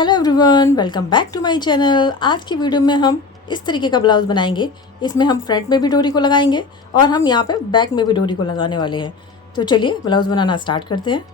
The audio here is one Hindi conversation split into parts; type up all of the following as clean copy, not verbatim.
Hello everyone, welcome back to my channel. आज की वीडियो में हम इस तरीके का ब्लाउज़ बनाएंगे। इसमें हम फ्रंट में भी डोरी को लगाएंगे और हम यहाँ पे बैक में भी डोरी को लगाने वाले हैं। तो चलिए ब्लाउज़ बनाना स्टार्ट करते हैं।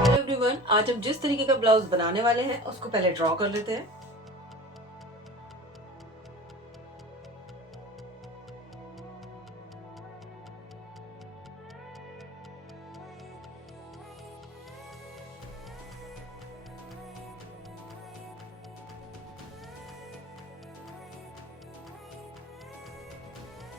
हेलो एवरीवन, आज हम जिस तरीके का ब्लाउज़ बनाने वाले हैं उसको पहले ड्रॉ कर लेते हैं।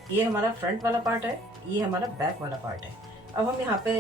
ये हमारा फ्रंट वाला पार्ट है, ये हमारा बैक वाला पार्ट है। अब हम यहाँ पे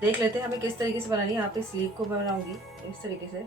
देख लेते हैं हमें किस तरीके से बनानी है। यहाँ पे स्लीव को बनाऊंगी इस तरीके से।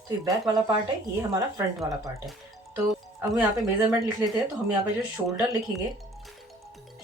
तो ये बैक वाला पार्ट है, ये हमारा फ्रंट वाला पार्ट है। तो अब हम यहाँ पे मेजरमेंट लिख लेते हैं। तो हम यहाँ पे जो शोल्डर लिखेंगे,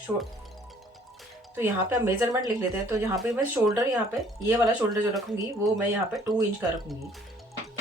तो यहाँ पे हम मेजरमेंट लिख लेते हैं। तो यहाँ पे मैं शोल्डर, यहाँ पे ये वाला शोल्डर जो रखूंगी वो मैं यहाँ पे 2 इंच का रखूंगी।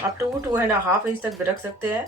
आप 2.5 इंच तक भी रख सकते हैं।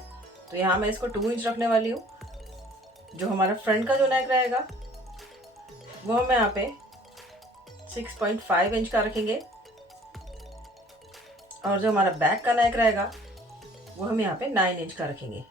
तो यहाँ मैं इसको 2 इंच रखने वाली हूँ। जो हमारा फ्रंट का जो नेक रहेगा वो हम यहाँ पे 6.5 इंच का रखेंगे और जो हमारा बैक का नेक रहेगा वो हम यहाँ पे 9 इंच का रखेंगे।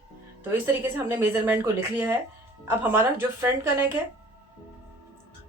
तो इस तरीके से हमने मेजरमेंट को लिख लिया है। अब हमारा जो फ्रंट का नेक है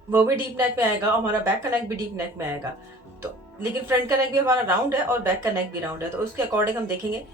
वो भी डीप नेक में आएगा और हमारा बैक का नेक भी डीप नेक में आएगा। तो लेकिन फ्रंट का नेक भी हमारा राउंड है और बैक का नेक भी राउंड है। तो उसके अकॉर्डिंग हम देखेंगे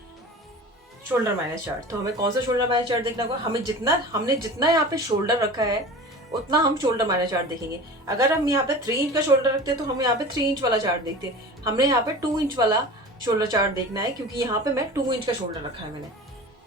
शोल्डर माइनस चार्ट। तो हमें कौन सा शोल्डर माइनस चार्ट देखना होगा, हमने जितना यहाँ पे शोल्डर रखा है उतना हम शोल्डर माइनस चार्ट देखेंगे। अगर हम यहाँ पे 3 इंच का शोल्डर रखते हैं तो हम यहाँ पे 3 इंच वाला चार्ट देखते हैं। हमने यहाँ पे 2 इंच वाला शोल्डर चार्ट देखना है क्योंकि यहाँ पे मैं 2 इंच का शोल्डर रखा है मैंने।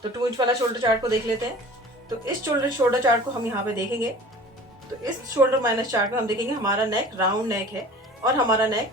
तो 2 इंच वाला शोल्डर चार्ट को देख लेते हैं। तो इस शोल्डर चार्ट को हम यहाँ पे देखेंगे। तो इस शोल्डर माइनस चार्ट में हम देखेंगे हमारा नेक राउंड नेक है और हमारा नेक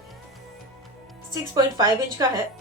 6.5 इंच का है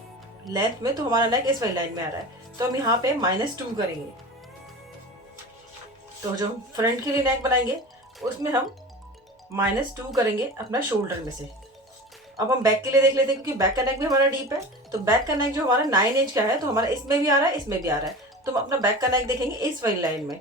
लेंथ में। तो हमारा नेक इस वाली लाइन में आ रहा है। तो हम यहाँ पे -2 करेंगे। तो जो हम फ्रंट के लिए नेक बनाएंगे उसमें हम -2 करेंगे अपना शोल्डर में से। अब हम बैक के लिए देख लेते हैं क्योंकि बैक का नेक भी हमारा डीप है। तो बैक का नेक जो हमारा 9 इंच का है तो हमारा इसमें भी आ रहा है, इसमें भी आ रहा है। तो हम अपना बैक का नेक देखेंगे इस वाली लाइन में।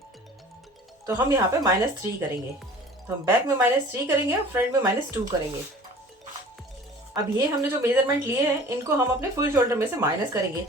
तो हम यहाँ पे -3 करेंगे। तो हम बैक में -3 करेंगे और फ्रंट में -2 करेंगे। अब ये हमने जो मेजरमेंट लिए हैं इनको हम अपने फुल शोल्डर में से माइनस करेंगे।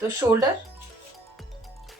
तो शोल्डर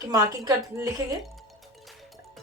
की मार्किंग कर लिखेंगे,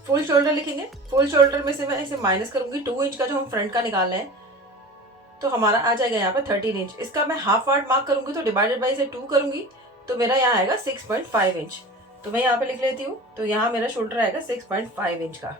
फुल शोल्डर लिखेंगे। फुल शोल्डर में से मैं इसे माइनस करूंगी 2 इंच का जो हम फ्रंट का निकाल रहे हैं। तो हमारा आ जाएगा यहाँ पे 13 इंच। इसका मैं हाफ पार्ट मार्क करूंगी तो डिवाइडेड बाई से 2 करूंगी तो मेरा यहाँ आएगा 6.5 इंच। तो मैं यहाँ पे लिख लेती हूँ। तो यहाँ मेरा शोल्डर आएगा 6.5 इंच का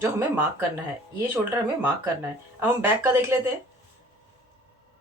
जो हमें मार्क करना है। ये शोल्डर हमें मार्क करना है। अब हम बैक का देख लेते हैं।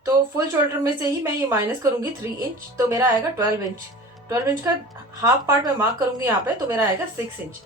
तो फुल शोल्डर में से ही मैं ये माइनस करूंगी 3 इंच तो मेरा आएगा 12 इंच। 12 इंच का हाफ पार्ट मैं मार्क करूंगी यहाँ पे तो मेरा आएगा 6 इंच।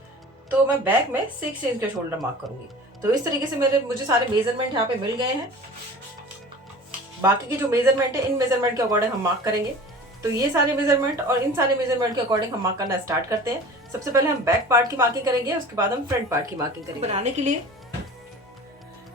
तो मैं बैक में 6 इंच का शोल्डर मार्क करूंगी। तो इस तरीके से मुझे सारे मेजरमेंट यहाँ पे मिल गए हैं। बाकी के जो मेजरमेंट है इन मेजरमेंट के अकॉर्डिंग हम मार्क करेंगे। तो ये सारे मेजरमेंट और इन सारे मेजरमेंट के अकॉर्डिंग हम मार्क करना स्टार्ट करते हैं। सबसे पहले हम बैक पार्ट की मार्किंग करेंगे, उसके बाद हम फ्रंट पार्ट की मार्किंग करेंगे। बनाने के लिए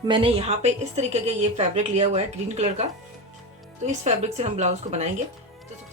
मैंने यहाँ पे इस तरीके के ये फैब्रिक लिया हुआ है ग्रीन कलर का। तो इस फैब्रिक से हम ब्लाउज को बनाएंगे।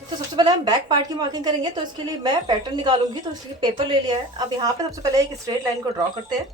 तो सबसे पहले हम बैक पार्ट की मार्किंग करेंगे। तो इसके लिए मैं पैटर्न निकालूंगी। तो इसलिए पेपर ले लिया है। अब यहाँ पे सबसे पहले एक स्ट्रेट लाइन को ड्रॉ करते हैं।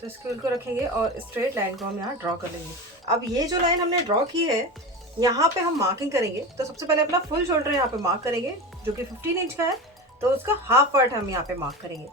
तो इसको इनको रखेंगे और स्ट्रेट लाइन को हम यहाँ ड्रॉ कर लेंगे। अब ये जो लाइन हमने ड्रॉ की है यहाँ पे हम मार्किंग करेंगे। तो सबसे पहले अपना फुल शोल्डर यहाँ पे मार्क करेंगे जो कि 15 इंच का है। तो उसका हाफ पार्ट हम यहाँ पे मार्क करेंगे।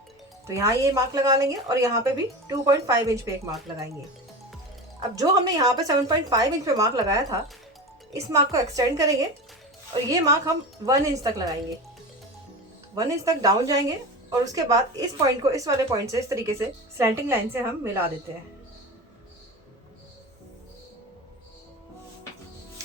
तो यहाँ ये मार्क लगा लेंगे और यहाँ पे भी 2.5 इंच पे एक मार्क लगाएंगे। अब जो हमने यहाँ पे 7.5 इंच पे मार्क लगाया था इस मार्क को एक्सटेंड करेंगे और ये मार्क हम 1 इंच तक लगाएंगे। 1 इंच तक डाउन जाएंगे और उसके बाद इस पॉइंट को इस वाले पॉइंट से इस तरीके से स्लैंटिंग लाइन से हम मिला देते हैं।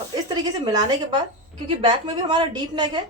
अब इस तरीके से मिलाने के बाद क्योंकि बैक में भी हमारा डीप नेक है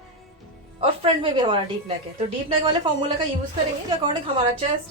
और फ्रंट में भी हमारा डीप नेक है तो डीप नेक वाले फॉर्मूला का यूज करेंगे। के अकॉर्डिंग हमारा chest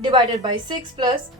divided by 6 plus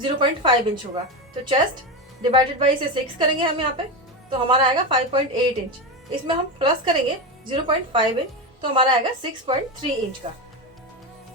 0.5 inch होगा। तो चेस्ट डिवाइडेड बाई से 6 करेंगे हम यहाँ पे तो हमारा आएगा 5.8 इंच। इसमें हम प्लस करेंगे 0.5 इंच तो हमारा आएगा 6.3 इंच का।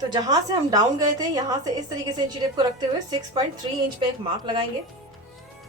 तो जहां से हम डाउन गए थे यहाँ से इस तरीके से इंची टेप को रखते हुए 6.3 इंच पे एक मार्क लगाएंगे।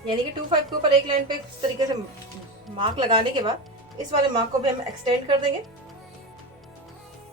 यानी कि 25 के ऊपर एक लाइन पे इस तरीके से मार्क लगाने के बाद इस वाले मार्क को भी हम एक्सटेंड कर देंगे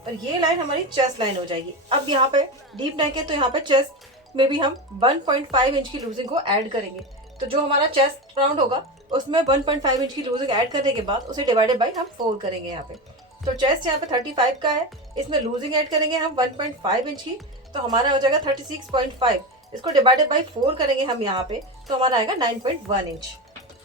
और ये लाइन हमारी चेस्ट लाइन हो जाएगी। अब यहाँ पे डीप नेक है तो यहाँ पे चेस्ट में भी हम 1.5 इंच की लूजिंग को ऐड करेंगे। तो जो हमारा चेस्ट राउंड होगा उसमें 1.5 इंच की लूजिंग ऐड करने के बाद उसे डिवाइडेड बाई हम 4 करेंगे यहाँ पे। तो चेस्ट यहाँ पे 35 का है, इसमें लूजिंग ऐड करेंगे हम 1.5 इंच की, तो हमारा हो जाएगा 36.5। इसको डिवाइडेड बाई 4 करेंगे हम यहाँ पे, तो हमारा आएगा 9.1 इंच।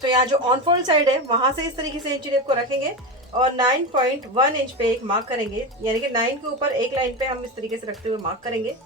तो यहाँ जो ऑन फोल्ड साइड है वहाँ से इस तरीके से इंची टेप को रखेंगे और 9.1 इंच पे एक मार्क करेंगे, यानी कि 9 के ऊपर एक लाइन पे हम इस तरीके से रखते हुए मार्क करेंगे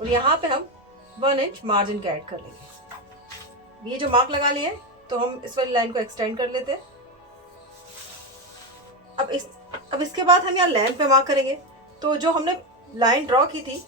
और यहाँ पे हम 1 इंच मार्जिन का ऐड कर लेंगे। ये जो मार्क लगा लिए हैं तो हम इस वाली लाइन को एक्सटेंड कर लेते हैं। अब इसके बाद हम यहाँ लेंथ पे मार्क करेंगे। तो जो हमने लाइन ड्रॉ की थी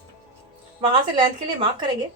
वहां से लेंथ के लिए मार्क करेंगे।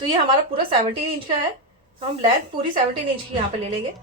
तो ये हमारा पूरा 17 इंच का है, तो हम लेंथ पूरी 17 इंच की यहाँ पे ले लेंगे।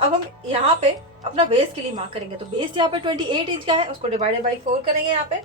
अब हम यहाँ पे अपना बेस के लिए मार्क करेंगे। तो बेस यहाँ पे 28 इंच का है, उसको डिवाइडेड बाई 4 करेंगे यहाँ पे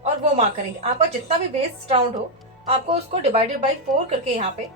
और वो मार्क करेंगे। आपका जितना भी बेस राउंड हो आपको उसको डिवाइडेड बाई 4 करके यहाँ पे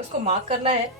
उसको मार्क करना है।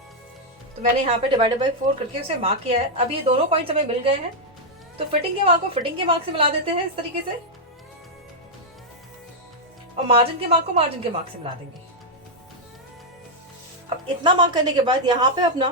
तो मैंने यहाँ पे डिवाइडेड बाई 4 करके उसे मार्क किया है। अब ये दोनों पॉइंट्स हमें मिल गए हैं, तो फिटिंग के मार्क को फिटिंग के मार्क से मिला देते हैं इस तरीके से और मार्जिन के मार्क को मार्जिन के मार्क से मिला देंगे। अब इतना मार्क करने के बाद यहाँ पे अपना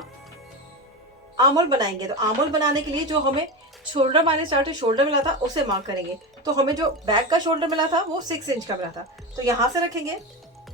आर्महोल बनाएंगे। तो आर्महोल बनाने के लिए जो हमें शोल्डर माइनस स्टार्ट शोल्डर मिला था उसे मार्क करेंगे। तो हमें जो बैक का शोल्डर मिला था वो 6 इंच का मिला था, तो यहाँ से रखेंगे,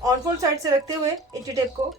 ऑन फोल्ड साइड से रखते हुए इंची टेप को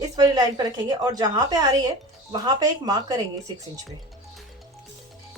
इस वाली लाइन पर रखेंगे और जहाँ पे आ रही है वहाँ पे एक मार्क करेंगे 6 इंच पे।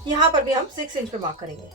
यहाँ पर भी हम 6 इंच पे मार्क करेंगे।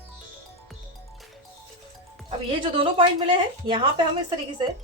अब ये जो दोनों पॉइंट मिले हैं यहाँ पे हम इस तरीके से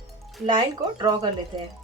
लाइन को ड्रॉ कर लेते हैं।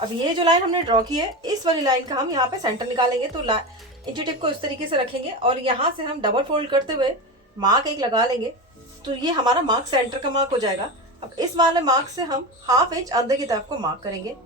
अब ये जो लाइन हमने ड्रॉ की है इस वाली लाइन का हम यहाँ पे सेंटर निकालेंगे। तो इंची टिप को इस तरीके से रखेंगे और यहाँ से हम डबल फोल्ड करते हुए मार्क एक लगा लेंगे। तो ये हमारा मार्क सेंटर का मार्क हो जाएगा। अब इस वाले मार्क से हम ½ इंच अंदर की तरफ को मार्क करेंगे।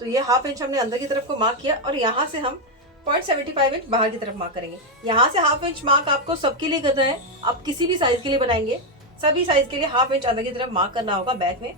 तो ये ½ इंच हमने अंदर की तरफ को मार्क किया और यहाँ से हम 0.75 इंच बाहर की तरफ मार्क करेंगे। यहाँ से ½ इंच मार्क आपको सबके लिए करना है, आप किसी भी साइज के लिए बनाएंगे सभी साइज के लिए ½ इंच अंदर की तरफ मार्क करना होगा बैक में।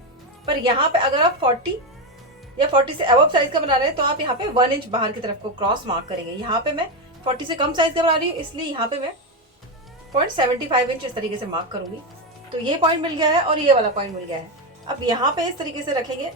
पर यहाँ पे अगर आप 40 या 40 से अबव साइज का बना रहे हैं तो आप यहाँ पे 1 इंच बाहर की तरफ को क्रॉस मार्क करेंगे। यहाँ पे मैं 40 से कम साइज का बना रही हूँ इसलिए यहाँ पे मैं 0.75 इंच इस तरीके से मार्क करूंगी। तो ये पॉइंट मिल गया है और ये वाला पॉइंट मिल गया है। अब यहाँ पे इस तरीके से रखेंगे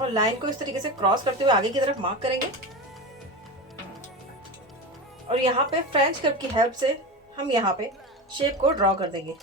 और लाइन को इस तरीके से क्रॉस करते हुए आगे की तरफ मार्क करेंगे और यहाँ पे फ्रेंच कर्व की हेल्प से हम यहाँ पे शेप को ड्रॉ कर देंगे।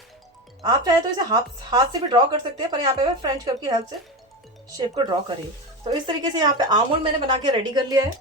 आप चाहे तो इसे हाथ से भी ड्रॉ कर सकते हैं, पर यहाँ पे मैं फ्रेंच कर्व की हेल्प से शेप को ड्रॉ कर रही हूँ। तो इस तरीके से यहाँ पे आर्महोल मैंने बना के रेडी कर लिया है।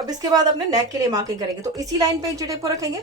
अब इसके बाद अपने नेक के लिए मार्किंग करेंगे। तो इसी लाइन पे इंची टेप को रखेंगे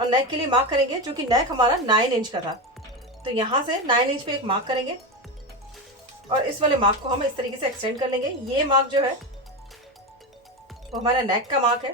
और नेक के लिए मार्क करेंगे, जो कि नेक हमारा 9 इंच का था। तो यहाँ से 9 इंच पे एक मार्क करेंगे और इस वाले मार्क को हम इस तरीके से एक्सटेंड कर लेंगे। ये मार्क जो है वो हमारा नेक का मार्क है।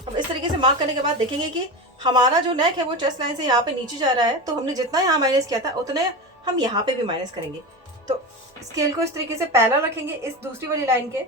अब इस तरीके से मार्क करने के बाद देखेंगे कि हमारा जो नेक है वो चेस्ट लाइन से यहाँ पे नीचे जा रहा है, तो हमने जितना यहाँ माइनस किया था उतने हम यहाँ पे भी माइनस करेंगे। तो स्केल को इस तरीके से पैरेलल रखेंगे इस दूसरी वाली लाइन के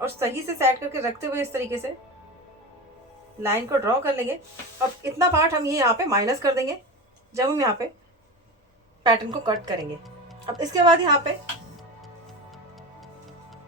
और सही से सेट करके रखते हुए इस तरीके से लाइन को ड्रॉ कर लेंगे। अब इतना पार्ट हम ये यहाँ पे माइनस कर देंगे जब हम यहाँ पे पैटर्न को कट करेंगे। अब इसके बाद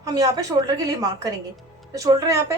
हम यहाँ पे शोल्डर के लिए मार्क करेंगे। तो शोल्डर यहाँ पे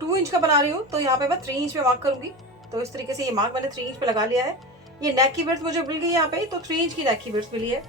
2 इंच का बना रही हूँ, तो यहाँ पे मैं 3 इंच पे मार्क करूंगी। तो इस तरीके से ये मार्क मैंने 3 इंच पे लगा लिया है। ये नेक की विड्थ मुझे मिल गई यहाँ पे, तो 3 इंच की नेक की विड्थ मिली है।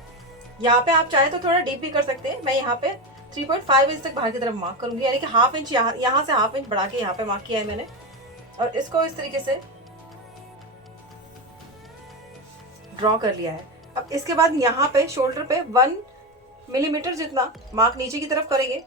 यहाँ पे आप चाहे तो थोड़ा डीप भी कर सकते हैं। मैं यहाँ पे 3.5 इंच तक बाहर की तरफ मार्क करूंगी, यानी कि ½ इंच यहाँ से ½ इंच बढ़ा के यहाँ पे मार्क किया है मैंने और इसको इस तरीके से ड्रॉ कर लिया है। अब इसके बाद यहाँ पे शोल्डर पे 1 मिलीमीटर जितना मार्क नीचे की तरफ करेंगे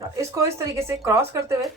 और इसको इस तरीके से क्रॉस करते हुए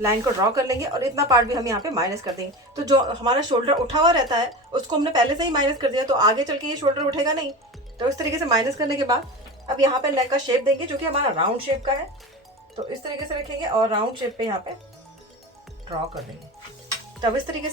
लाइन को ड्रॉ कर लेंगे और इतना पार्ट भी हम यहाँ पे माइनस कर देंगे। तो जो हमारा शोल्डर उठा हुआ रहता है उसको हमने पहले से ही माइनस कर दिया, तो आगे चल के ये शोल्डर उठेगा नहीं। तो इस तरीके से माइनस करने के बाद अब यहाँ पे नेक का शेप देंगे, जो कि हमारा राउंड शेप का है। तो इस तरीके से रखेंगे और राउंड शेप पे यहाँ पे ड्रॉ कर देंगे। तब इस तरीके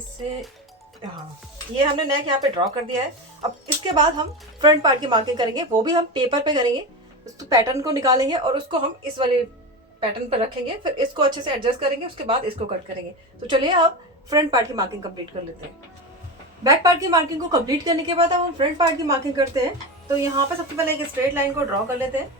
से हाँ, ये हमने नेक यहाँ पे ड्रॉ कर दिया है। अब इसके बाद हम फ्रंट पार्ट की मार्किंग करेंगे, वो भी हम पेपर पे करेंगे। उस पैटर्न को निकालेंगे और उसको हम इस वाले पैटर्न पर रखेंगे, फिर इसको अच्छे से एडजस्ट करेंगे, उसके बाद इसको कट करेंगे। तो चलिए अब फ्रंट पार्ट की मार्किंग कंप्लीट कर लेते हैं। बैक पार्ट की मार्किंग को कंप्लीट करने के बाद अब हम फ्रंट पार्ट की मार्किंग करते हैं। तो यहाँ पे सबसे पहले एक स्ट्रेट लाइन को ड्रॉ कर लेते हैं।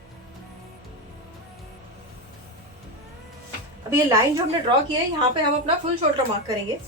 अब ये लाइन जो हमने ड्रॉ किया है, यहाँ पे हम अपना फुल शोल्डर मार्क करेंगे।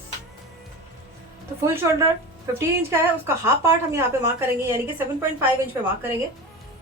तो फुल शोल्डर 15 इंच का है, उसका हाफ पार्ट हम यहाँ पे मार्क करेंगे, यानी कि 7.5 इंच पे मार्क करेंगे।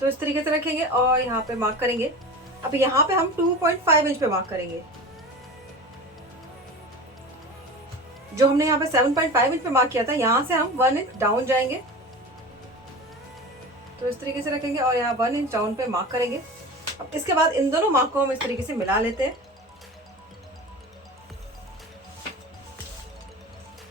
तो इस तरीके से रखेंगे और यहाँ पे मार्क करेंगे। अब यहाँ पे हम 2.5 इंच पे मार्क करेंगे। जो हमने यहाँ पे 7.5 इंच पे मार्क किया था, यहाँ से हम 1 इंच डाउन जाएंगे। तो इस तरीके से रखेंगे और यहाँ 1 इंच डाउन पे मार्क करेंगे। अब इसके बाद इन दोनों मार्क को हम इस तरीके से मिला लेते हैं।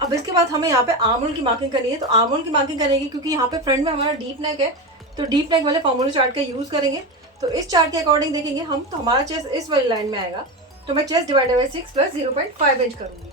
अब इसके बाद हमें यहाँ पे आर्म होल की मार्किंग करनी है। तो आर्म होल की मार्किंग करेंगे क्योंकि यहाँ पे फ्रंट में हमारा डीप नेक है, तो डीप नेक वाले फॉर्मूला चार्ट का यूज करेंगे। तो इस चार्ट के अकॉर्डिंग देखेंगे हम, तो हमारा चेस्ट इस वाली लाइन में आएगा। तो मैं chest divided by 6 plus 0.5 inch करूंगी।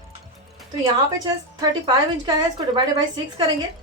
तो यहाँ पे चेस्ट 35 इंच का है, इसको डिवाइडेड बाई 6 करेंगे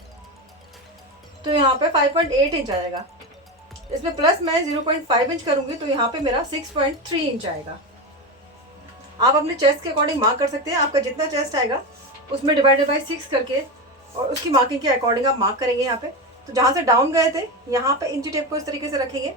तो यहाँ पे 5.8 इंच आएगा। इसमें प्लस मैं 0.5 इंच करूंगी तो यहाँ पे मेरा 6.3 इंच आएगा। आप अपने चेस्ट के अकॉर्डिंग मार्क कर सकते हैं। आपका जितना चेस्ट आएगा उसमें डिवाइडेड बाई 6 करके और उसकी मार्किंग के अकॉर्डिंग आप मार्क करेंगे यहाँ पे। तो जहाँ से डाउन गए थे यहाँ पे इंची टेप को इस तरीके से रखेंगे।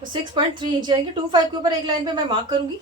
तो 6.3 इंच यानी कि 25 के ऊपर एक लाइन पे मैं मार्क करूंगी।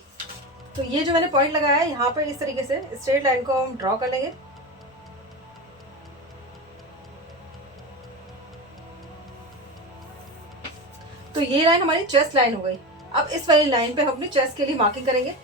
तो ये जो मैंने पॉइंट लगाया है यहाँ पे इस तरीके से स्ट्रेट लाइन को हम ड्रॉ कर लेंगे। तो ये लाइन हमारी चेस्ट लाइन हो गई। अब इस वाली लाइन पे हम अपने चेस्ट के लिए मार्किंग करेंगे।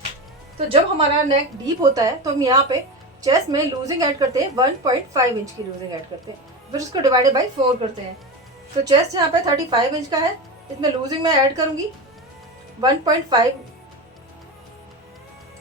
तो जब हमारा नेक डीप होता है तो हम यहाँ पे चेस्ट में लूजिंग ऐड करते हैं, 1.5 इंच की लूजिंग ऐड करते हैं, फिर उसको डिवाइडेड बाई 4 करते हैं। तो चेस्ट यहाँ पे 35 इंच का है, इसमें लूजिंग मैं ऐड करूंगी 1.5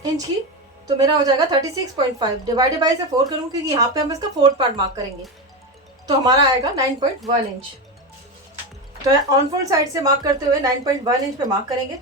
इंच की, तो मेरा हो जाएगा 36.5। डिवाइडेड बाई से 4 करूंगी क्योंकि यहाँ पे हम इसका फोर्थ पार्ट मार्क करेंगे, तो हमारा आएगा 9.1 इंच। तो ऑन फोल्ड साइड से मार्क करते हुए 9.1 इंच पे मार्क करेंगे।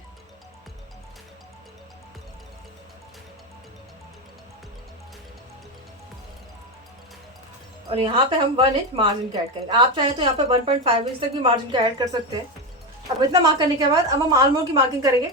और यहाँ पे हम 1 इंच मार्जिन का ऐड करेंगे। आप चाहें तो यहाँ पे 1.5 इंच तक भी मार्जिन का ऐड कर सकते हैं। अब इतना मार्क करने के बाद अब हम आर्म होल की मार्किंग करेंगे।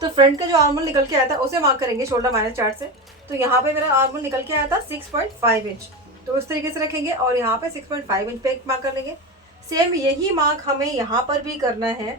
तो फ्रंट का जो आर्म होल निकल के आया था उसे मार्क करेंगे शोल्डर माइनस चार्ट से। तो यहाँ पे मेरा आर्म होल निकल के आया था 6.5 इंच, तो उस तरीके से रखेंगे और यहाँ पे 6.5 इंच पे एक मार्क कर लेंगे। सेम यही मार्क हमें यहाँ पर भी करना है।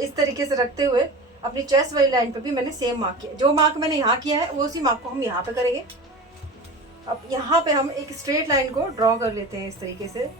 इस तरीके से रखते हुए अपनी चेस्ट वाली लाइन पे भी मैंने सेम मार्क किया। जो मार्क मैंने यहाँ किया है वो उसी मार्क को हम यहाँ पे करेंगे। अब यहाँ पे हम एक स्ट्रेट लाइन को ड्रॉ कर लेते हैं इस तरीके से।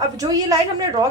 अब जो ये लाइन हमने ड्रॉ,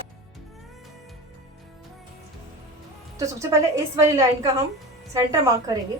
तो सबसे पहले इस वाली लाइन का हम सेंटर मार्क करेंगे।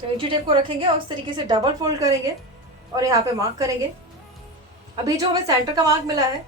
तो इंची टेप को रखेंगे और इस तरीके से डबल फोल्ड करेंगे और यहाँ पे मार्क करेंगे। अभी जो हमें सेंटर का मार्क मिला है,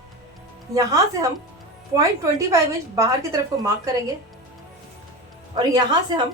यहाँ से हम 0.25 इंच बाहर की तरफ को मार्क करेंगे और यहाँ से हम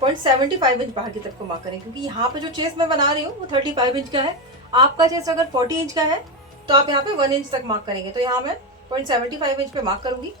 0.75 इंच बाहर की तरफ को मार्क करेंगे, क्योंकि यहाँ पे जो चेस्ट मैं बना रही हूँ वो 35 इंच का है। आपका चेस्ट अगर 40 इंच का है तो आप यहाँ पे 1 इंच तक मार्क करेंगे। तो यहाँ मैं 0.75 इंच पे मार्क करूंगी।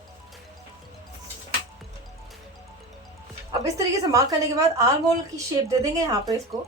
अब इस तरीके से मार्क करने के बाद आर्म होल की शेप दे देंगे यहाँ पे इसको।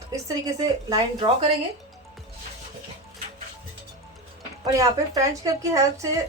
तो इस तरीके से लाइन ड्रॉ करेंगे और यहाँ पे फ्रेंच कर्व की हेल्प से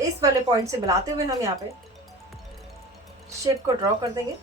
इस वाले पॉइंट से मिलाते हुए हम यहाँ पे शेप को ड्रॉ कर देंगे।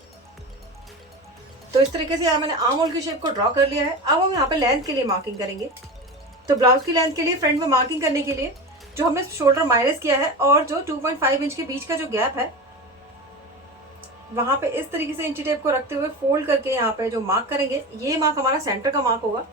तो इस तरीके से यहाँ मैंने आर्म होल की शेप को ड्रॉ कर लिया है। अब हम यहाँ पे लेंथ के लिए मार्किंग करेंगे। तो ब्लाउज की लेंथ के लिए फ्रंट में मार्किंग करने के लिए जो हमने शोल्डर माइनस किया है और जो 2.5 इंच के बीच का जो गैप है, वहां पे इस तरीके से इंची टेप को रखते हुए फोल्ड करके यहाँ पे जो मार्क करेंगे, ये मार्क हमारा सेंटर का मार्क होगा।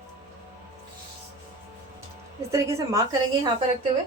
इस तरीके से मार्क करेंगे यहाँ पे रखते हुए।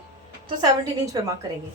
तो 17 इंच पे मार्क करेंगे।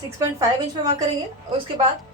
सिक्स 6.5 इंच पे मार्क करेंगे और उसके बाद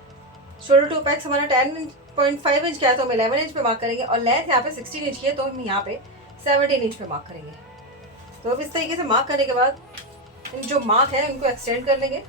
शोल्डर टू पैक्स हमारा 10.5 इंच का है तो हम 11 इंच पे मार्क करेंगे और लेंथ यहाँ पे 16 इंच की है तो हम यहाँ पे 17 इंच पे मार्क करेंगे। तो अब इस तरीके से मार्क करने के बाद इन जो मार्क है उनको एक्सटेंड कर लेंगे।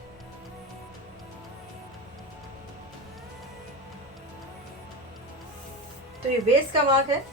तो ये वेस्ट का मार्क है,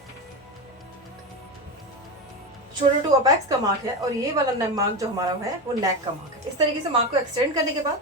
शोल्डर टू अपेक्स का मार्क है और ये वाला मार्क जो हमारा है वो नेक का मार्क है। इस तरीके से मार्क को एक्सटेंड करने के बाद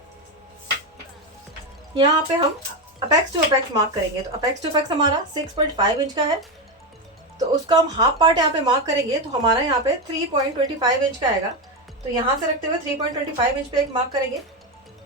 यहाँ पे हम अपेक्स टू अपेक्स मार्क करेंगे। तो अपेक्स टू अपेक्स हमारा 6.5 इंच का है तो उसका हम हाफ पार्ट यहाँ पे मार्क करेंगे, तो हमारा यहाँ पे 3.25 इंच का आएगा। तो यहाँ से रखते हुए 3.25 इंच पे एक मार्क करेंगे।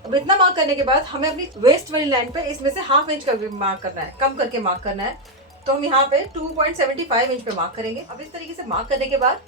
अब इतना मार्क करने के बाद हमें अपनी वेस्ट वाली लाइन पे इसमें से हाफ इंच का मार्क करना है, कम करके मार्क करना है। तो हम यहाँ पे 2.75 इंच पे मार्क करेंगे। अब इस तरीके से मार्क करने के बाद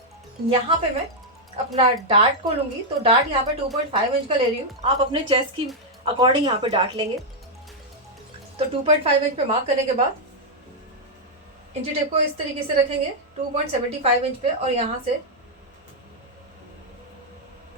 यहाँ पे मैं अपना डार्ट को लूंगी, तो डार्ट यहाँ पे 2.5 इंच का ले रही हूँ। आप अपने चेस्ट की अकॉर्डिंग यहाँ पे डार्ट लेंगे। तो 2.5 इंच पे मार्क करने के बाद इंची टेप को इस तरीके से रखेंगे 2.75 इंच पे, और यहाँ से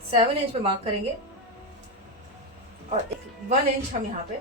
7 इंच पे मार्क करेंगे, और 1 इंच हम यहाँ पे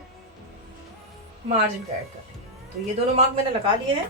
मार्जिन का ऐड करेंगे। तो ये दोनों मार्क मैंने लगा लिए हैं।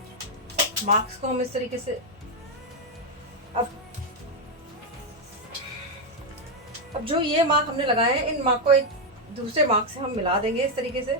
मार्क्स को हम इस तरीके से अब जो ये मार्क हमने लगाए हैं, इन मार्क को एक दूसरे मार्क से हम मिला देंगे इस तरीके से।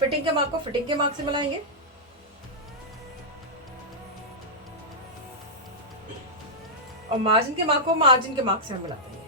फिटिंग के मार्क को फिटिंग के मार्क से मिलाएंगे, और मार्जिन के मार्क को मार्जिन के मार्क से हम मिला देंगे।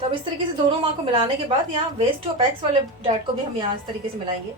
तो अब इस तरीके से दोनों मार्क को मिलाने के बाद यहाँ वेस्ट टू अपेक्स वाले डार्ट को भी हम यहाँ इस तरीके से मिलाएंगे।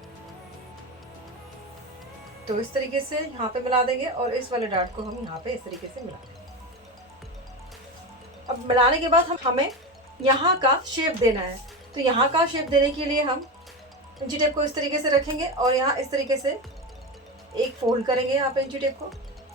तो इस तरीके से यहाँ पे मिला देंगे, और इस वाले डार्ट को हम यहाँ पे इस तरीके से मिला देंगे। अब मिलाने के बाद हमें यहाँ का शेप देना है। तो यहाँ का शेप देने के लिए हम इंची टेप को इस तरीके से रखेंगे, और यहाँ इस तरीके से एक फोल्ड करेंगे यहाँ पे इंची टेप को,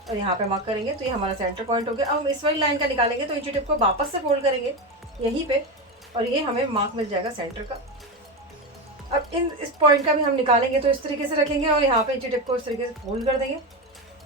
और यहाँ पे मार्क करेंगे। तो ये हमारा सेंटर पॉइंट हो गया। अब हम इस वाली लाइन का निकालेंगे, तो इंची टेप को वापस से फोल्ड करेंगे यहीं पे, और ये हमें मार्क मिल जाएगा सेंटर का। अब इस पॉइंट का भी हम निकालेंगे, तो इस तरीके से रखेंगे, और यहाँ पे इंची टेप को इस तरीके से फोल्ड कर देंगे।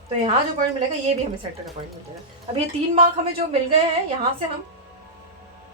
तो यहाँ जो पॉइंट मिलेगा ये भी हमें सेंटर का पॉइंट मिल जाएगा। अब ये 3 मार्क हमें जो मिल गए हैं, यहाँ से हम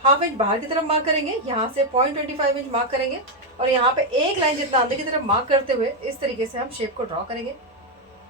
हाफ इंच बाहर की तरफ मार्क करेंगे, यहाँ से 0.25 इंच मार्क करेंगे, और यहाँ पे एक लाइन जितना अंदर की तरफ मार्क करते हुए इस तरीके से हम शेप को ड्रॉ करेंगे।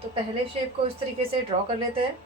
तो पहले शेप को इस तरीके से ड्रॉ कर लेते हैं,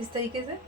इस तरीके से।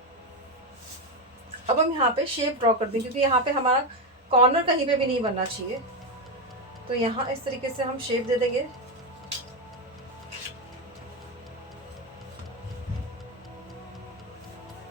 अब हम यहाँ पे शेप ड्रॉ कर देंगे, क्योंकि यहाँ पे हमारा कॉर्नर कहीं पे भी नहीं बनना चाहिए। तो यहाँ इस तरीके से हम शेप दे देंगे।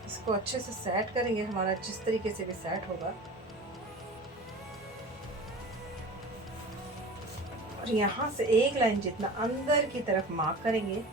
इसको अच्छे से सेट करेंगे, हमारा जिस तरीके से भी सेट होगा। और यहाँ से एक लाइन जितना अंदर की तरफ मार्क करेंगे,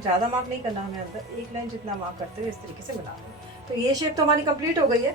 ज़्यादा मार्क नहीं करना हमें, अंदर एक लाइन जितना मार्क करते हुए इस तरीके से मिला देंगे। तो ये शेप तो हमारी कंप्लीट हो गई है।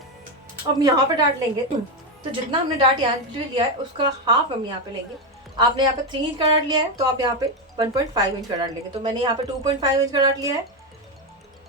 अब यहाँ पे डार्ट लेंगे, तो जितना हमने डार्ट यहाँ पे लिया है उसका हाफ हम यहाँ पे लेंगे। आपने यहाँ पे 3 इंच का डार्ट लिया है, तो आप यहाँ पे 1.5 इंच का डार्ट लेंगे। तो मैंने यहाँ पे 2.5 इंच का डार्ट लिया है,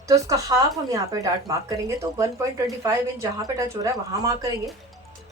तो उसका हाफ हम यहाँ पे डार्ट मार्क करेंगे। तो 1.25 इंच जहाँ पे टच हो रहा है वहाँ मार्क करेंगे,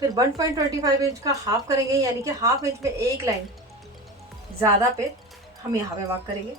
फिर 1.25 इंच का हाफ करेंगे, यानी कि हाफ इंच में एक लाइन ज़्यादा पे हम यहाँ पे मार्क करेंगे।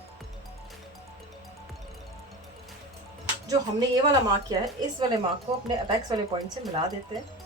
जो हमने ये वाला मार्क किया है, इस वाले मार्क को अपने अपेक्स वाले पॉइंट से मिला देते हैं।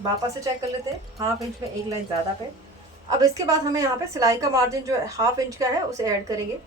वापस से चेक कर लेते हैं, हाफ इंच में एक लाइन ज़्यादा पे। अब इसके बाद हमें यहाँ पे सिलाई का मार्जिन जो हाफ इंच का है उसे ऐड करेंगे।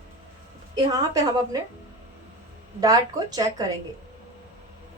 यहाँ पे हम अपने डार्ट को चेक करेंगे।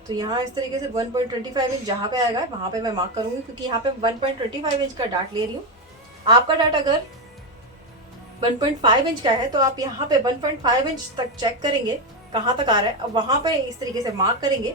तो यहाँ इस तरीके से 1.25 इंच जहाँ पे आएगा वहाँ पे मैं मार्क करूँगी, क्योंकि यहाँ पे 1.25 इंच का डार्ट ले रही हूँ। आपका डार्ट अगर 1.5 इंच का है तो आप यहाँ पे 1.5 इंच तक चेक करेंगे कहाँ तक आ रहा है। अब वहाँ पे इस तरीके से मार्क करेंगे,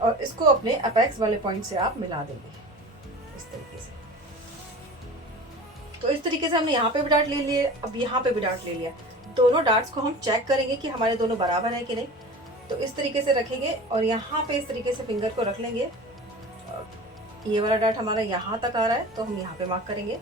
और इसको अपने अपेक्स वाले पॉइंट से आप मिला देंगे इस तरीके से। तो इस तरीके से हमने यहाँ पे भी डार्ट ले लिए, अब यहाँ पे भी डार्ट ले लिया। दोनों डार्ट्स को हम चेक करेंगे कि हमारे दोनों बराबर है कि नहीं। तो इस तरीके से रखेंगे, और यहाँ पे इस तरीके से फिंगर को रख लेंगे। ये वाला डार्ट हमारा यहाँ तक आ रहा है, तो हम यहाँ पे मार्क करेंगे।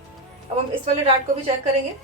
अब हम इस वाले डार्ट को भी चेक करेंगे।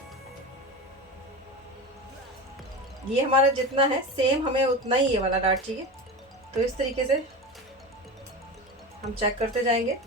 ये हमारा जितना है सेम हमें उतना ही ये वाला डार्ट चाहिए। तो इस तरीके से हम चेक करते जाएंगे।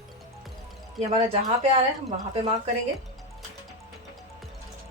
ये हमारा जहाँ पे आ रहा है हम वहाँ पे मार्क करेंगे,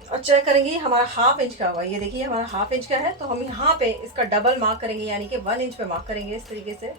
और चेक करेंगे हमारा हाफ इंच का हुआ। ये देखिए हमारा हाफ इंच का है, तो हम यहाँ पे इसका डबल मार्क करेंगे, यानी कि 1 इंच पे मार्क करेंगे इस तरीके से।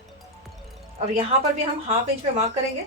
और यहाँ पर भी हम हाफ इंच पे मार्क करेंगे।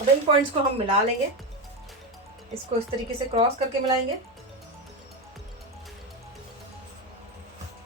अब इन पॉइंट्स को हम मिला लेंगे, इसको इस तरीके से क्रॉस करके मिलाएंगे,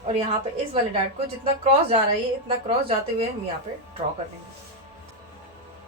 और यहाँ पे इस वाले डार्ट को जितना क्रॉस जा रहा है इतना क्रॉस जाते हुए हम यहाँ पे ड्रॉ कर देंगे।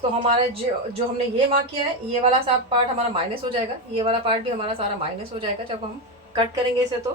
तो हमारा जो हमने ये मार्क किया है, ये वाला सब पार्ट हमारा माइनस हो जाएगा, ये वाला पार्ट भी हमारा सारा माइनस हो जाएगा जब हम कट करेंगे इसे। तो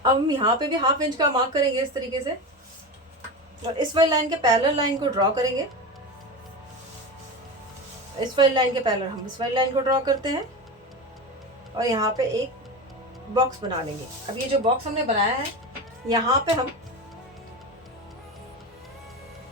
अब हम यहाँ पे भी हाफ इंच का मार्क करेंगे इस तरीके से, और इस वाली लाइन के पैरेलल लाइन को ड्रॉ करेंगे। इस वाली लाइन के पैरेलल हम इस वाली लाइन को ड्रॉ करते हैं और यहाँ पे एक बॉक्स बना लेंगे। अब ये जो बॉक्स हमने बनाया है यहाँ पे हम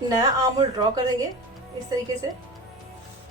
नया आर्म होल ड्रॉ कर देंगे इस तरीके से।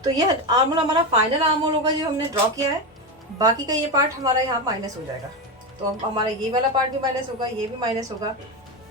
तो ये आर्म होल हमारा फाइनल आर्म होल होगा जो हमने ड्रॉ किया है। बाकी का ये पार्ट हमारा यहाँ माइनस हो जाएगा। तो अब हमारा ये वाला पार्ट भी माइनस होगा, ये भी माइनस होगा,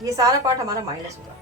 ये सारा पार्ट हमारा माइनस होगा।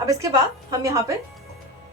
अब इसके बाद हम यहाँ पे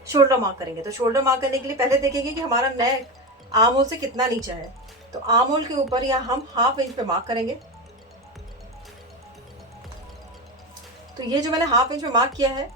शोल्डर मार्क करेंगे। तो शोल्डर मार्क करने के लिए पहले देखेंगे कि हमारा नेक आर्म होल से कितना नीचे है। तो आर्म होल के ऊपर या हम 1/2 इंच पे मार्क करेंगे। तो ये जो मैंने 1/2 इंच पे मार्क किया है,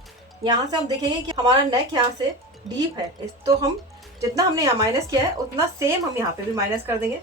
यहाँ से हम देखेंगे कि हमारा नेक यहाँ से डीप है। तो हम जितना हमने यहाँ माइनस किया है उतना सेम हम यहाँ पे भी माइनस कर देंगे।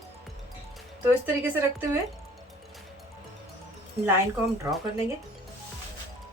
तो इस तरीके से रखते हुए लाइन को हम ड्रॉ कर लेंगे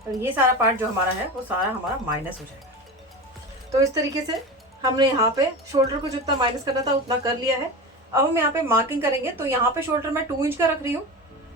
और ये सारा पार्ट जो हमारा है वो सारा हमारा माइनस हो जाएगा। तो इस तरीके से हमने यहाँ पे शोल्डर को जितना माइनस करना था उतना कर लिया है। अब हम यहाँ पे मार्किंग करेंगे। तो यहाँ पे शोल्डर मैं 2 इंच का रख रही हूँ,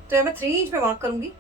तो यहाँ मैं 3 इंच पे मार्क करूंगी।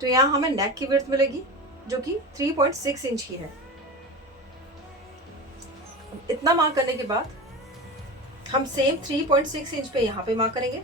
तो यहाँ हमें नेक की विड्थ मिलेगी जो कि 3.6 इंच की है। इतना मार्क करने के बाद हम सेम 3.6 इंच पे यहाँ पे मार्क करेंगे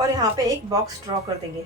और यहाँ पे एक बॉक्स ड्रॉ कर देंगे।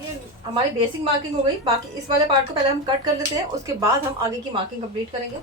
ये हमारी बेसिक मार्किंग हो गई। बाकी इस वाले पार्ट को पहले हम कट कर लेते हैं, उसके बाद हम आगे की मार्किंग कंप्लीट करेंगे।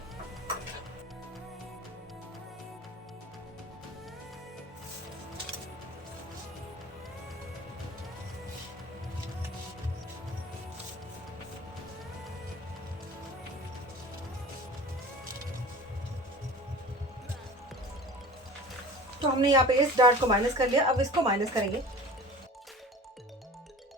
तो हमने यहाँ पे इस डार्ट को माइनस कर लिया। अब इसको माइनस करेंगे।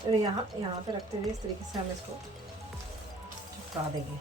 और यहाँ पे रखते हुए इस तरीके से हम इसको चिपका देंगे।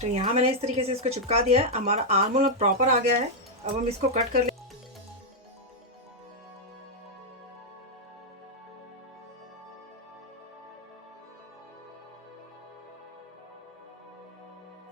तो यहाँ मैंने इस तरीके से इसको चिपका दिया है। हमारा आर्म होल प्रॉपर आ गया है। अब हम इसको कट कर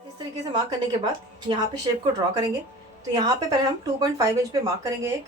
इस तरीके से मार्क करने के बाद यहाँ पे शेप को ड्रॉ करेंगे। तो यहाँ पे पहले हम 2.5 इंच पे मार्क करेंगे एक।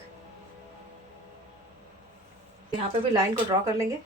यहाँ पे भी लाइन को ड्रॉ कर लेंगे।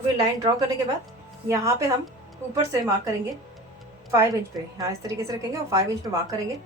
अभी लाइन ड्रॉ करने के बाद यहाँ पे हम ऊपर से मार्क करेंगे 5 इंच पे। यहाँ इस तरीके से रखेंगे और 5 इंच पे मार्क करेंगे।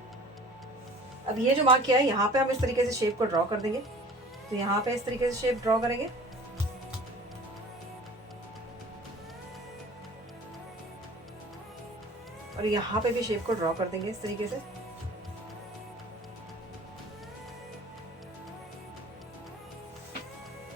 अब ये जो मार्क किया है यहाँ पे हम इस तरीके से शेप को ड्रॉ कर देंगे। तो यहाँ पे इस तरीके से शेप ड्रॉ करेंगे और यहाँ पे भी शेप को ड्रॉ कर देंगे इस तरीके से।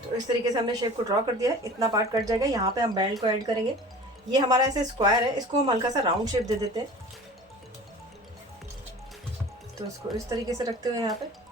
तो इस तरीके से हमने शेप को ड्रॉ कर दिया है। इतना पार्ट कट जाएगा। यहाँ पे हम बेल्ट को ऐड करेंगे। ये हमारा ऐसे स्क्वायर है, इसको हम हल्का सा राउंड शेप दे देते हैं। तो इसको इस तरीके से रखते हुए यहाँ पे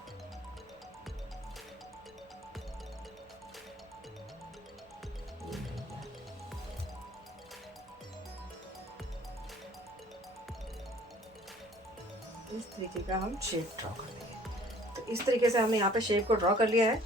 इस तरीके का हम शेप ड्रॉ कर देंगे। तो इस तरीके से हमने यहाँ पे शेप को ड्रॉ कर लिया है।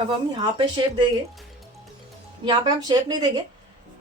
अब हम यहाँ पे शेप देंगे। यहाँ पे हम शेप नहीं देंगे,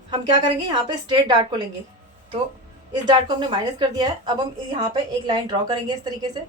हम क्या करेंगे, यहाँ पे स्ट्रेट डार्ट को लेंगे। तो इस डार्ट को हमने माइनस कर दिया है। अब हम यहाँ पे एक लाइन ड्रॉ करेंगे इस तरीके से।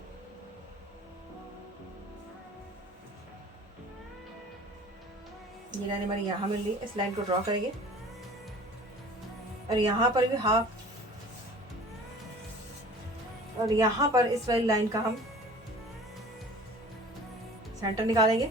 ये लाइन हमारी यहाँ मिल रही है, इस लाइन को ड्रॉ करेंगे और यहाँ पर भी हाफ, और यहाँ पर इस वाली लाइन का हम सेंटर निकालेंगे।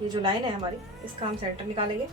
ये जो लाइन है हमारी, इसका हम सेंटर निकालेंगे।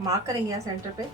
मार्क करेंगे यहाँ सेंटर पे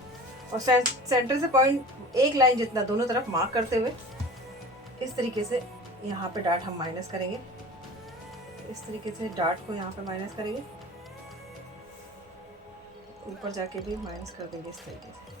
और सेंटर से पॉइंट एक लाइन जितना दोनों तरफ मार्क करते हुए इस तरीके से यहाँ पे डार्ट हम माइनस करेंगे। इस तरीके से डार्ट को यहाँ पे माइनस करेंगे, ऊपर जाके भी माइनस कर देंगे इस तरीके से।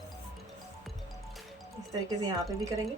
इस तरीके से यहाँ पे भी करेंगे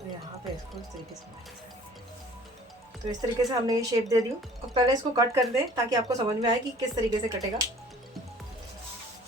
और यहाँ पे इसको इस तरीके से माइनस करेंगे। तो इस तरीके से हमने ये शेप दे दी। और पहले इसको कट कर दें ताकि आपको समझ में आए कि किस तरीके से कटेगा।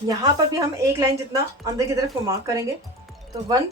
यहाँ पर भी हम एक लाइन जितना अंदर की तरफ को मार्क करेंगे। तो 1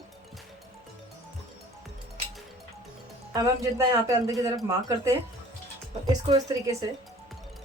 अब हम जितना यहाँ पे अंदर की तरफ मार्क करते हैं तो इसको इस तरीके से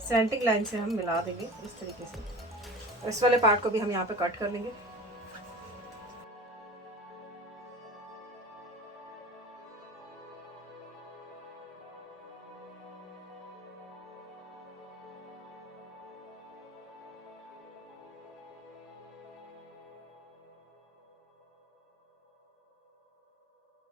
सेंटिंग लाइन से हम मिला देंगे इस तरीके से। इस वाले पार्ट को भी हम यहाँ पे कट कर लेंगे।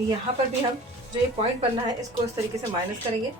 यहाँ पर भी हम जो ये पॉइंट बनना है इसको इस तरीके से माइनस करेंगे,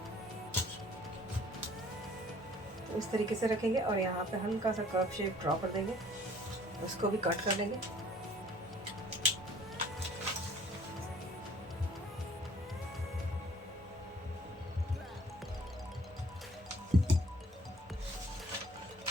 तो इस तरीके से रखेंगे और यहाँ पे हल्का सा कर्व शेप ड्रॉ कर देंगे, उसको भी कट कर लेंगे।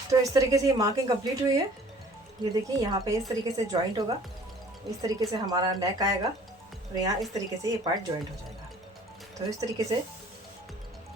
तो इस तरीके से ये मार्किंग कंप्लीट हुई है। ये देखिए यहाँ पे इस तरीके से जॉइंट होगा, इस तरीके से हमारा नेक आएगा और यहाँ इस तरीके से ये पार्ट जॉइंट हो जाएगा। तो इस तरीके से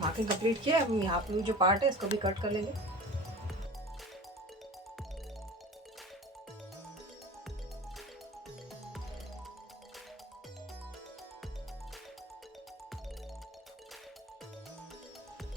मार्किंग कंप्लीट किया। अब यहाँ पे जो पार्ट है इसको भी कट कर लेंगे।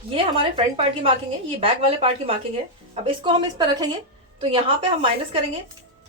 ये हमारे फ्रंट पार्ट की मार्किंग है, ये बैक वाले पार्ट की मार्किंग है। अब इसको हम इस पर रखेंगे तो यहाँ पे हम माइनस करेंगे।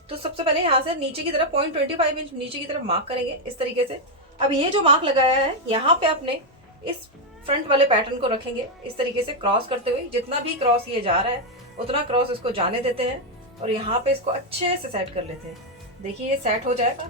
तो सबसे पहले यहाँ से नीचे की तरफ 0.25 इंच नीचे की तरफ मार्क करेंगे इस तरीके से। अब ये जो मार्क लगाया है यहाँ पे अपने इस फ्रंट वाले पैटर्न को रखेंगे इस तरीके से क्रॉस करते हुए। जितना भी क्रॉस ये जा रहा है उतना क्रॉस इसको जाने देते हैं और यहाँ पे इसको अच्छे से सेट कर लेते हैं। देखिए ये सेट हो जाएगा।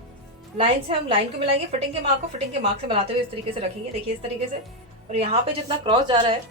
लाइन से हम लाइन को मिलाएंगे, फिटिंग के मार्क को फिटिंग के मार्क से मिलाते हुए इस तरीके से रखेंगे। देखिए इस तरीके से। और यहाँ पे जितना क्रॉस जा रहा है,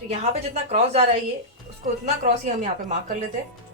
तो यहाँ पे जितना क्रॉस जा रहा है ये उसको उतना क्रॉस ही हम यहाँ पे मार्क कर लेते हैं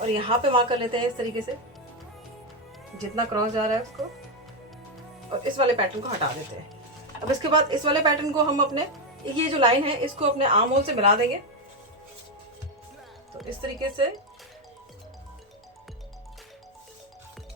और यहाँ पे मार्क कर लेते हैं इस तरीके से जितना क्रॉस जा रहा है उसको, और इस वाले पैटर्न को हटा देते हैं। अब इसके बाद इस वाले पैटर्न को हम अपने ये जो लाइन है इसको अपने आर्म होल से मिला देंगे। तो इस तरीके से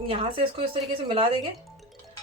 यहाँ से इसको इस तरीके से मिला देंगे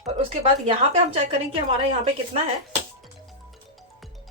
और उसके बाद यहाँ पे हम चेक करेंगे कि हमारा यहाँ पे कितना है।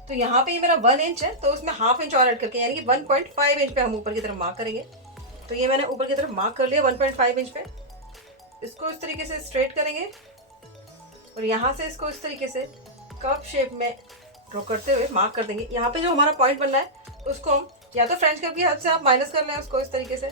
तो यहाँ पे ये मेरा 1 इंच है, तो उसमें हाफ इंच और ऐड करके यानी कि 1.5 इंच पे हम ऊपर की तरफ मार्क करेंगे। तो ये मैंने ऊपर की तरफ मार्क कर लिया 1.5 इंच पे। इसको इस तरीके से स्ट्रेट करेंगे और यहाँ से इसको इस तरीके से कप शेप में ड्रॉ करते हुए मार्क कर देंगे। यहाँ पे जो हमारा पॉइंट बनना है उसको हम या तो फ्रेंच कर्व की हेल्प से आप माइनस कर लें उसको इस तरीके से,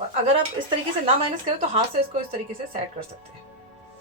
और अगर आप इस तरीके से ना माइनस करें तो हाथ से इसको इस तरीके से सेट कर सकते हैं।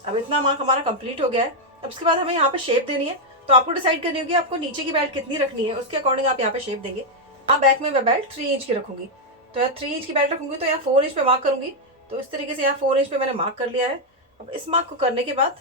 अब इतना मार्क हमारा कंप्लीट हो गया है। अब उसके बाद हमें यहाँ पे शेप देनी है। तो आपको डिसाइड करनी होगी आपको नीचे की बेल्ट कितनी रखनी है, उसके अकॉर्डिंग आप यहाँ पे शेप देंगे। हाँ, बैक में मैं बेल्ट 3 इंच की रखूंगी, तो यहाँ 3 इंच की बेल्ट रखूंगी तो यहाँ 4 इंच पे मार्क करूंगी। तो इस तरीके से यहाँ 4 इंच पे मैंने मार्क कर लिया है। अब इस मार्क को करने के बाद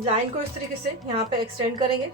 लाइन को इस तरीके से यहाँ पे एक्सटेंड करेंगे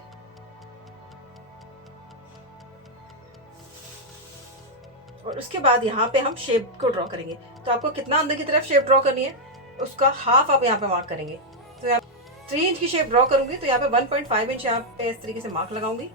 और उसके बाद यहाँ पे हम शेप को ड्रॉ करेंगे। तो आपको कितना अंदर की तरफ शेप ड्रॉ करनी है उसका हाफ आप यहाँ पे मार्क करेंगे। तो यहाँ 3 इंच की शेप ड्रॉ करूंगी तो यहाँ पे 1.5 इंच यहाँ पे इस तरीके से मार्क लगाऊंगी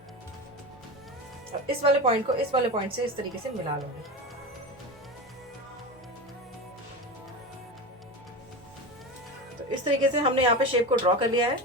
और इस वाले पॉइंट को इस वाले पॉइंट से इस तरीके से मिला लूंगी। तो इस तरीके से हमने यहाँ पे शेप को ड्रॉ कर लिया है।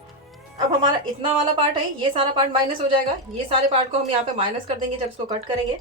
अब हमारा इतना वाला पार्ट है, ये सारा पार्ट माइनस हो जाएगा। ये सारे पार्ट को हम यहाँ पे माइनस कर देंगे जब इसको कट करेंगे।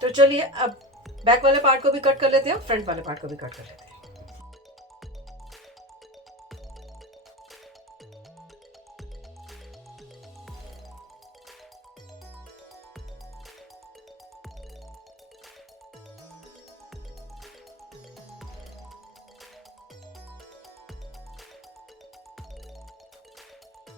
तो चलिए अब बैक वाले पार्ट को भी कट कर लेते हैं, फ्रंट वाले पार्ट को भी कट कर लेते हैं।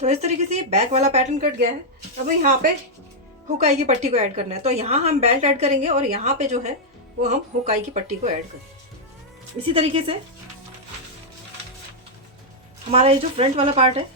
तो इस तरीके से बैक वाला पैटर्न कट गया है। अब यहाँ पे हुकाई की पट्टी को ऐड करना है, तो यहाँ हम बेल्ट ऐड करेंगे और यहाँ पे जो है वो हम हुकाई की पट्टी को ऐड करेंगे। इसी तरीके से हमारा ये जो फ्रंट वाला पार्ट है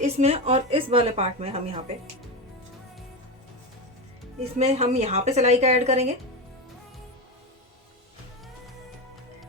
इसमें और इस वाले पार्ट में हम यहाँ पे इसमें हम यहाँ पे सिलाई का ऐड करेंगे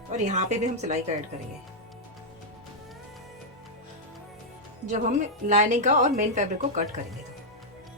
और यहाँ पे भी हम सिलाई का ऐड करेंगे। जब हम लाइनिंग का और मेन फैब्रिक को कट करेंगे।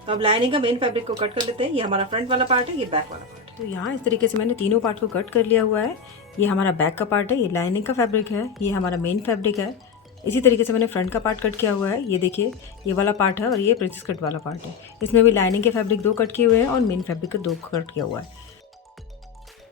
तो अब लाइनिंग का मेन फैब्रिक को कट कर लेते हैं। ये हमारा फ्रंट वाला पार्ट है, ये बैक वाला पार्ट है। तो यहाँ इस तरीके से मैंने तीनों पार्ट को कट कर लिया हुआ है। ये हमारा बैक का पार्ट है, ये लाइनिंग का फैब्रिक है, ये हमारा मेन फैब्रिक है। इसी तरीके से मैंने फ्रंट का पार्ट कट किया हुआ है। ये देखिए, ये वाला पार्ट है और ये प्रिंसेस कट वाला पार्ट है। इसमें भी लाइनिंग के फैब्रिक 2 कट किए हुए हैं और मेन फैब्रिक के 2 कट किया हुआ है।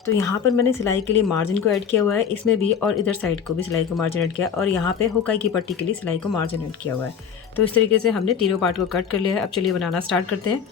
तो यहाँ पर मैंने सिलाई के लिए मार्जिन को ऐड किया हुआ है इसमें भी, और इधर साइड को भी सिलाई को मार्जिन ऐड किया, और यहाँ पे हुकाई की पट्टी के लिए सिलाई को मार्जिन ऐड किया हुआ है। तो इस तरीके से हमने तीनों पार्ट को कट कर लिया है। अब चलिए बनाना स्टार्ट करते हैं।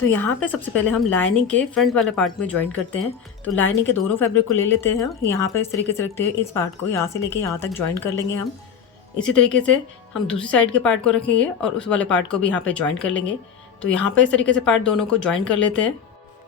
तो यहाँ पे सबसे पहले हम लाइनिंग के फ्रंट वाले पार्ट में ज्वाइन करते हैं। तो लाइनिंग के दोनों फैब्रिक को ले लेते हैं, यहाँ पे इस तरीके से रखते हुए इस पार्ट को यहाँ से लेके यहाँ तक ज्वाइन कर लेंगे हम। इसी तरीके से हम दूसरी साइड के पार्ट को रखेंगे और उस वाले पार्ट को भी यहाँ पे ज्वाइन कर लेंगे। तो यहाँ पे इस तरीके से पार्ट दोनों को ज्वाइन कर लेते हैं।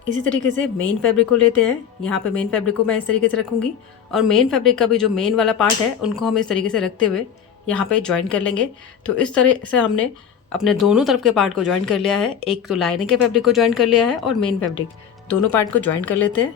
इसी तरीके से मेन फैब्रिक को लेते हैं। यहाँ पे मेन फैब्रिक को मैं इस तरीके से रखूँगी और मेन फैब्रिक का भी जो मेन वाला पार्ट है उनको हम इस तरीके से रखते हुए यहाँ पे ज्वाइन कर लेंगे। तो इस तरह से हमने अपने दोनों तरफ के पार्ट को ज्वाइन कर लिया है। एक तो लाइनिंग के फैब्रिक को ज्वाइन कर लिया है और मेन फैब्रिक, दोनों पार्ट को ज्वाइन कर लेते हैं।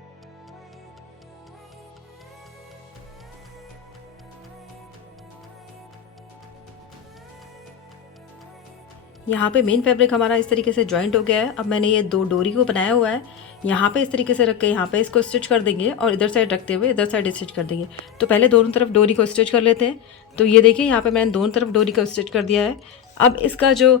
यहाँ पे मेन फैब्रिक हमारा इस तरीके से जॉइंट हो गया है। अब मैंने ये 2 डोरी को बनाया हुआ है, यहाँ पे इस तरीके से रख के यहाँ पे इसको स्टिच कर देंगे और इधर साइड रखते हुए इधर साइड स्टिच कर देंगे। तो पहले दोनों तरफ डोरी को स्टिच कर लेते हैं। तो ये देखिए, यहाँ पे मैंने दोनों तरफ डोरी को स्टिच कर दिया है। अब इसका जो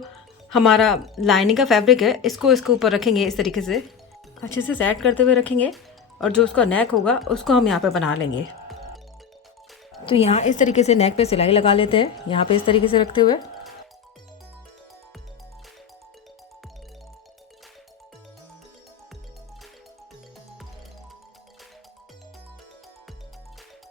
हमारा लाइनिंग का फैब्रिक है इसको इसके ऊपर रखेंगे, इस तरीके से अच्छे से सेट करते हुए रखेंगे, और जो उसका नेक होगा उसको हम यहाँ पर बना लेंगे। तो यहाँ इस तरीके से नेक पर सिलाई लगा लेते हैं, यहाँ पर इस तरीके से रखते हुए।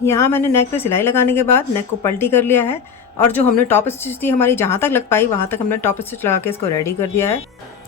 यहाँ मैंने नेक पे सिलाई लगाने के बाद नेक को पलटी कर लिया है, और जो हमने टॉप स्टिच थी हमारी जहाँ तक लग पाई वहाँ तक हमने टॉप स्टिच लगा के इसको रेडी कर दिया है।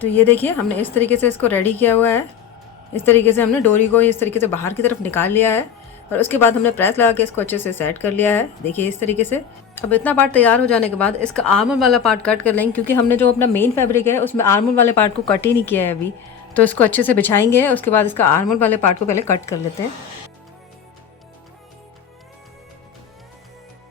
तो ये देखिए, हमने इस तरीके से इसको रेडी किया हुआ है। इस तरीके से हमने डोरी को इस तरीके से बाहर की तरफ निकाल लिया है, और उसके बाद हमने प्रेस लगा के इसको अच्छे से सेट कर लिया है। देखिए इस तरीके से। अब इतना पार्ट तैयार हो जाने के बाद इसका आर्मल वाला पार्ट कट कर लेंगे, क्योंकि हमने जो अपना मेन फैब्रिक है उसमें आर्मल वाले पार्ट को कट ही नहीं किया है अभी। तो इसको अच्छे से बिछाएंगे, उसके बाद इसका आर्मल वाले पार्ट को पहले कट कर लेते हैं।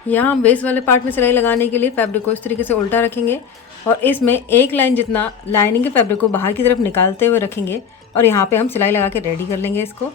यहाँ हम वेस्ट वाले पार्ट में सिलाई लगाने के लिए फैब्रिक को इस तरीके से उल्टा रखेंगे, और इसमें एक लाइन जितना लाइनिंग के फैब्रिक को बाहर की तरफ निकालते हुए रखेंगे, और यहाँ पे हम सिलाई लगा के रेडी कर लेंगे इसको।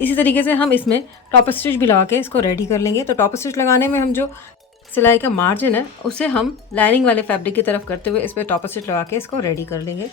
इसी तरीके से हम इसमें टॉप स्टिच भी लगा के इसको रेडी कर लेंगे। तो टॉप स्टिच लगाने में हम जो सिलाई का मार्जिन है उसे हम लाइनिंग वाले फैब्रिक की तरफ करते हुए इस पर टॉप स्टिच लगा के इसको रेडी कर लेंगे।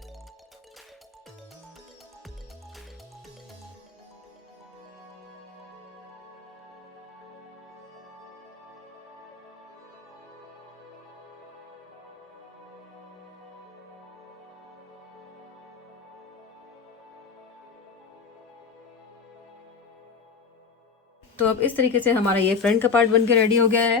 तो अब इस तरीके से हमारा ये फ्रंट का पार्ट बनकर रेडी हो गया है।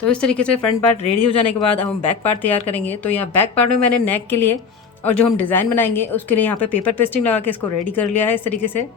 तो इस तरीके से फ्रंट पार्ट रेडी हो जाने के बाद हम बैक पार्ट तैयार करेंगे। तो यहाँ बैक पार्ट में मैंने नेक के लिए और जो हम डिज़ाइन बनाएंगे उसके लिए यहाँ पे पेपर पेस्टिंग लगा के इसको रेडी कर लिया है इस तरीके से।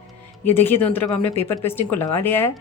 ये देखिए, दोनों तरफ हमने पेपर पेस्टिंग को लगा लिया है।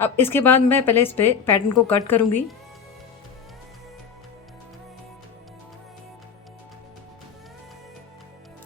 अब इसके बाद मैं पहले इस पर पैटर्न को कट करूँगी।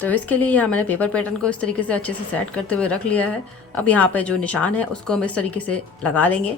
तो इसके लिए यहाँ मैंने पेपर पैटर्न को इस तरीके से अच्छे से सेट करते हुए रख लिया है। अब यहाँ पे जो निशान है उसको हम इस तरीके से लगा लेंगे,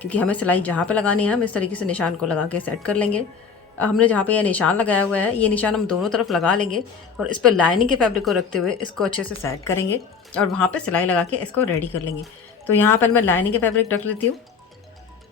क्योंकि हमें सिलाई जहाँ पे लगानी है हम इस तरीके से निशान को लगा के सेट कर लेंगे। हमने जहाँ पे यह निशान लगाया हुआ है ये निशान हम दोनों तरफ लगा लेंगे, और इस पर लाइनिंग के फैब्रिक को रखते हुए इसको अच्छे से सेट करेंगे और वहाँ पर सिलाई लगा के इसको रेडी कर लेंगे। तो यहाँ पर मैं लाइनिंग के फैब्रिक रख लेती हूँ।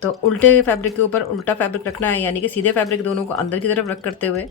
तो उल्टे फैब्रिक के ऊपर उल्टा फैब्रिक रखना है, यानी कि सीधे फैब्रिक दोनों को अंदर की तरफ रख करते हुए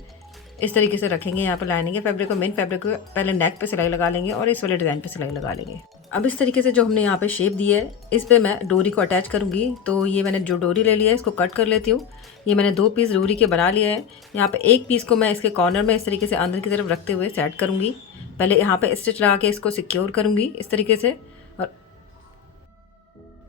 इस तरीके से रखेंगे। यहाँ पर लाइनिंग के फैब्रिक को मेन फैब्रिक को पहले नेक पे सिलाई लगा लेंगे और इस वाले डिज़ाइन पे सिलाई लगा लेंगे। अब इस तरीके से जो हमने यहाँ पे शेप दी है इस पे मैं डोरी को अटैच करूँगी। तो ये मैंने जो डोरी ले लिया है इसको कट कर लेती हूँ। ये मैंने 2 पीस डोरी के बना लिए हैं। यहाँ पे एक पीस को मैं इसके कॉर्नर में इस तरीके से अंदर की तरफ रखते हुए सेट करूँगी। पहले यहाँ पे स्टिच लगा के इसको सिक्योर करूँगी इस तरीके से,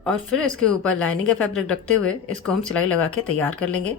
और फिर इसके ऊपर लाइनिंग का फैब्रिक रखते हुए इसको हम सिलाई लगा के तैयार कर लेंगे।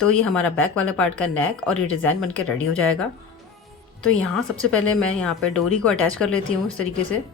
तो ये हमारा बैक वाला पार्ट का नेक और ये डिज़ाइन बनके रेडी हो जाएगा। तो यहाँ सबसे पहले मैं यहाँ पे डोरी को अटैच कर लेती हूँ इस तरीके से।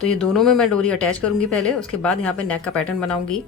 तो ये दोनों में मैं डोरी अटैच करूँगी पहले, उसके बाद यहाँ पे नेक का पैटर्न बनाऊँगी।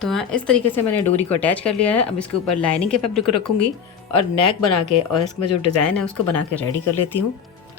तो हाँ, इस तरीके से मैंने डोरी को अटैच कर लिया है। अब इसके ऊपर लाइनिंग के फैब्रिक को रखूँगी और नेक बना के और इसमें जो डिज़ाइन है उसको बना के रेडी कर लेती हूँ।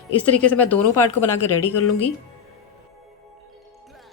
इस तरीके से मैं दोनों पार्ट को बना के रेडी कर लूँगी।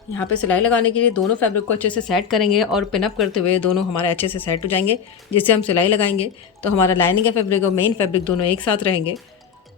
यहाँ पे सिलाई लगाने के लिए दोनों फैब्रिक को अच्छे से सेट करेंगे और पिनअप करते हुए दोनों हमारे अच्छे से सेट हो जाएंगे। जिससे हम सिलाई लगाएंगे तो हमारा लाइनिंग का फैब्रिक और मेन फैब्रिक दोनों एक साथ रहेंगे।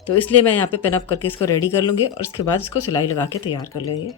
तो इसलिए मैं यहाँ पे पिनअप करके इसको रेडी कर लूँगी और उसके बाद इसको सिलाई लगा के तैयार कर लेंगे।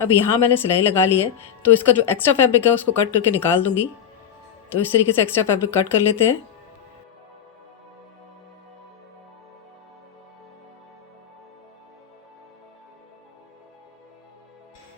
अब यहाँ मैंने सिलाई लगा ली है, तो इसका जो एक्स्ट्रा फैब्रिक है उसको कट करके निकाल दूँगी। तो इस तरीके से एक्स्ट्रा फैब्रिक कट कर लेते हैं।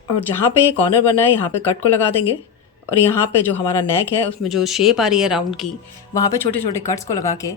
और जहाँ पे ये कॉर्नर बना है यहाँ पे कट को लगा देंगे और यहाँ पे जो हमारा नेक है उसमें जो शेप आ रही है राउंड की, वहाँ पे छोटे छोटे कट्स को लगा के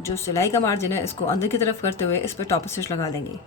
जो सिलाई का मार्जिन है इसको अंदर की तरफ करते हुए इस पर टॉप स्टिच लगा देंगे।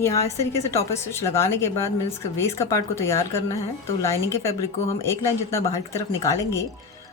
यहाँ इस तरीके से टॉप स्टिच लगाने के बाद मैंने इसका वेस्ट का पार्ट को तैयार करना है। तो लाइनिंग के फैब्रिक को हम एक लाइन जितना बाहर की तरफ निकालेंगे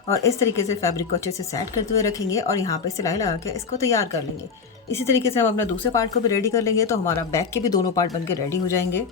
और इस तरीके से फैब्रिक को अच्छे से सेट करते हुए रखेंगे और यहाँ पे सिलाई लगा के इसको तैयार कर लेंगे। इसी तरीके से हम अपना दूसरे पार्ट को भी रेडी कर लेंगे। तो हमारा बैक के भी दोनों पार्ट बनके रेडी हो जाएंगे।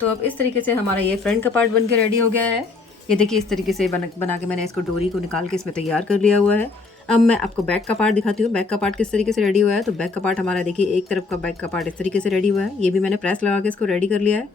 तो अब इस तरीके से हमारा ये फ्रंट का पार्ट बनके रेडी हो गया है। ये देखिए इस तरीके से बना के मैंने इसको डोरी को निकाल के इसमें तैयार कर लिया हुआ है। अब मैं आपको बैक का पार्ट दिखाती हूँ, बैक का पार्ट किस तरीके से रेडी हुआ है। तो बैक का पार्ट हमारा देखिए एक तरफ का बैक का पार्ट इस तरीके से रेडी हुआ है। ये भी मैंने प्रेस लगा के इसको रेडी कर लिया है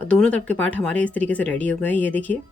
और दोनों तरफ के पार्ट हमारे इस तरीके से रेडी हो गए हैं। ये देखिए,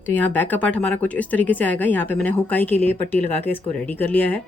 तो यहाँ बैक का पार्ट हमारा कुछ इस तरीके से आएगा। यहाँ पे मैंने हुकाई के लिए पट्टी लगा के इसको रेडी कर लिया है।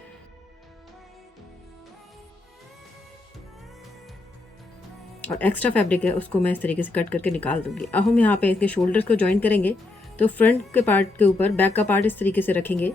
और एक्स्ट्रा फैब्रिक है उसको मैं इस तरीके से कट करके निकाल दूंगी। अब हम यहाँ पे इसके शोल्डर्स को जॉइन करेंगे। तो फ्रंट के पार्ट के ऊपर बैक का पार्ट इस तरीके से रखेंगे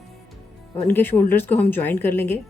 और इनके शोल्डर्स को हम जॉइन कर लेंगे।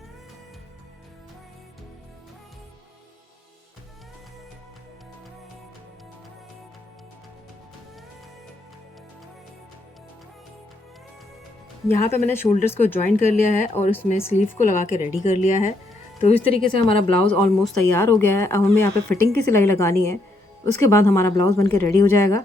यहाँ पे मैंने शोल्डर्स को जॉइन कर लिया है और उसमें स्लीव्स को लगा के रेडी कर लिया है। तो इस तरीके से हमारा ब्लाउज़ ऑलमोस्ट तैयार हो गया है। अब हमें यहाँ पे फिटिंग की सिलाई लगानी है, उसके बाद हमारा ब्लाउज़ बनके रेडी हो जाएगा।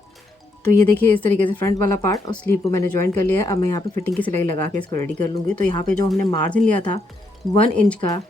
तो ये देखिए इस तरीके से फ्रंट वाला पार्ट और स्लीव को मैंने जॉइन कर लिया है। अब मैं यहाँ पे फिटिंग की सिलाई लगा के इसको रेडी कर लूँगी। तो यहाँ पे जो हमने मार्जिन लिया था 1 इंच का,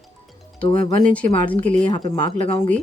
तो मैं 1 इंच के मार्जिन के लिए यहाँ पे मार्क लगाऊंगी।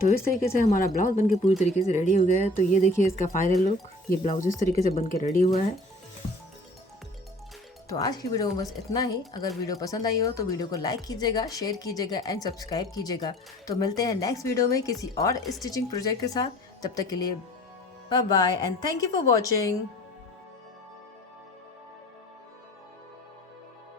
तो इस तरीके से हमारा ब्लाउज़ बनके पूरी तरीके से रेडी हो गया है। तो ये देखिए इसका फाइनल लुक, ये ब्लाउज़ इस तरीके से बनके रेडी हुआ है। तो आज की वीडियो में बस इतना ही। अगर वीडियो पसंद आई हो तो वीडियो को लाइक कीजिएगा, शेयर कीजिएगा एंड सब्सक्राइब कीजिएगा। तो मिलते हैं नेक्स्ट वीडियो में किसी और स्टिचिंग प्रोजेक्ट के साथ। तब तक के लिए bye bye and thank you for watching.